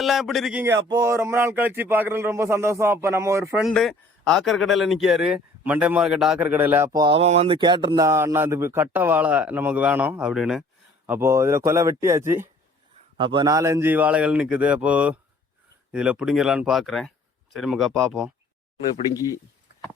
எல்லாம் எப்படி இருக்கீங்க? அப்போ ரொம்ப நாள் கழிச்சு பாக்குறதுல ரொம்ப சந்தோஷம். அப்ப நம்ம ஒரு ஃப்ரெண்டு ஆக்கர் கடையில நிக்காரு, மண்டே மார்க்கெட் ஆக்கர் கடையில. அப்போ அவன் வந்து கேட்டிருந்தான், அண்ணா இது கட்ட வாழை நமக்கு வேணும் அப்படின்னு. அப்போ இதுல கொலை வெட்டியாச்சு. அப்போ 4-5 வாழைகள் நிக்குது. அப்போ இதுல பிடிங்கிடலான்னு பாக்குறேன். சரி மக்கா பாப்போம். பிடுங்கி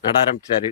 நட ஆரம்பிச்சாரு.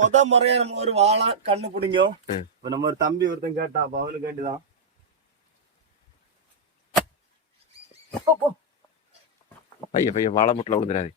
முத முறையா நம்ம ஒரு வாழை கண்ணு பிடிங்கும். இப்ப நம்ம ஒரு தம்பி ஒருத்தன் கேட்டான், அப்ப அவனுக்கு வேண்டிதான். பைய பைய வாழை முட்டில் விழுந்துடாது.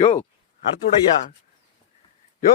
யோ அறுத்து விடையா? யோ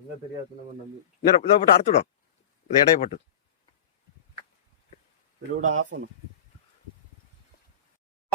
என்ன தெரியாது தம்பி, இதை போட்டு அறுத்து விடும். இதை இடைய போட்டு இதோட ஆஃப் பண்ணும்.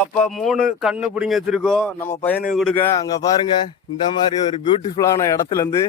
அப்ப 3 கண்ணு பிடிங்க வச்சிருக்கோம் நம்ம பையனுக்கு கொடுக்க. அங்க பாருங்க, இந்த மாதிரி ஒரு பியூட்டிஃபுல்லான இடத்துல இருந்து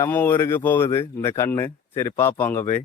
நம்ம ஊருக்கு போகுது இந்த கண்ணு. சரி பாப்போம் அங்க போய்.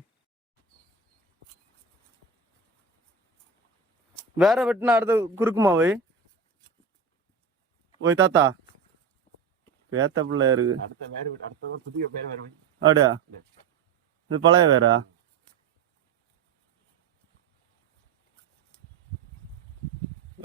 வேற வெட்டினா அடுத்த குறுக்குமா போய் ஓய் தாத்தா பேத்த பிள்ளை இருக்கு. அடுத்த புதிய பேர் வேற அப்படியா? இது பழைய வேறா?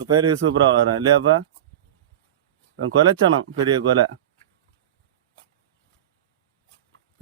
பேரு சூப்பரா வளரேன் இல்லையாப்பா? கொலைச்சானம் பெரிய கொலை.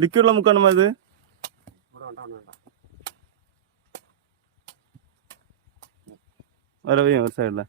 லிக்யூட்ல முக்கணுமா இது? வர வையும் ஒரு சைடுல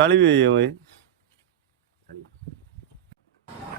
கழுவி வையும் போய்.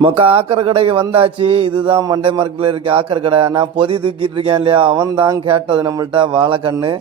மக்கா ஆக்கர் கடைக்கு வந்தாச்சு. இதுதான் மண்டே மார்க்கெட்ல இருக்க ஆக்கர் கடை. நான் பொதி தூக்கிட்டு இருக்கேன் இல்லையா, அவன் தான் கேட்டது நம்மள்ட்ட வாழைக்கண்ணு.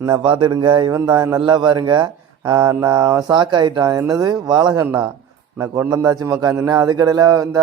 நான் பார்த்துடுங்க, இவன் தான் நல்லா பாருங்க. நான் ஷாக் ஆகிட்டான், என்னது வாழைக்கண்ணா? நான் கொண்டு வந்தாச்சு மக்காந்துனே. அதுக்கடையில் இந்த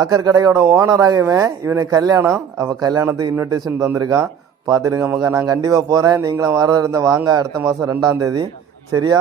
ஆக்கர் கடையோட ஓனராகவே இவனுக்கு கல்யாணம். அப்போ கல்யாணத்துக்கு இன்விடேஷன் தந்திருக்கான். பார்த்துடுங்க மக்கா, நான் கண்டிப்பாக போகிறேன். நீங்களும் வர இருந்த வாங்க, அடுத்த மாதம் 2ஆம் தேதி. சரியா?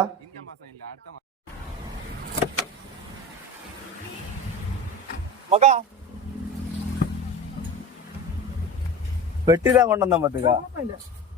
மக்கா வெட்டி தான் கொண்டு வந்தேன் பாத்துக்கா.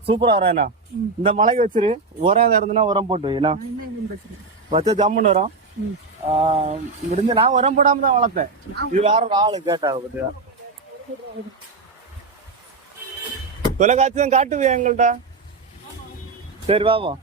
சூப்பரா வரேண்ணா. இந்த மலைக்கு வச்சிரு, உரம் இருந்துன்னா உரம் போட்டு வைண்ணா. வச்சா ஜம்முன்னு வரும். இருந்து நான் உரம் போடாம தான் வளர்த்தேன். இது வேற ஒரு ஆளு கேட்டா பாத்துக்கா. தொலைக்காட்சி தான் காட்டுவியா எங்கள்கிட்ட? சரி பாப்போம்.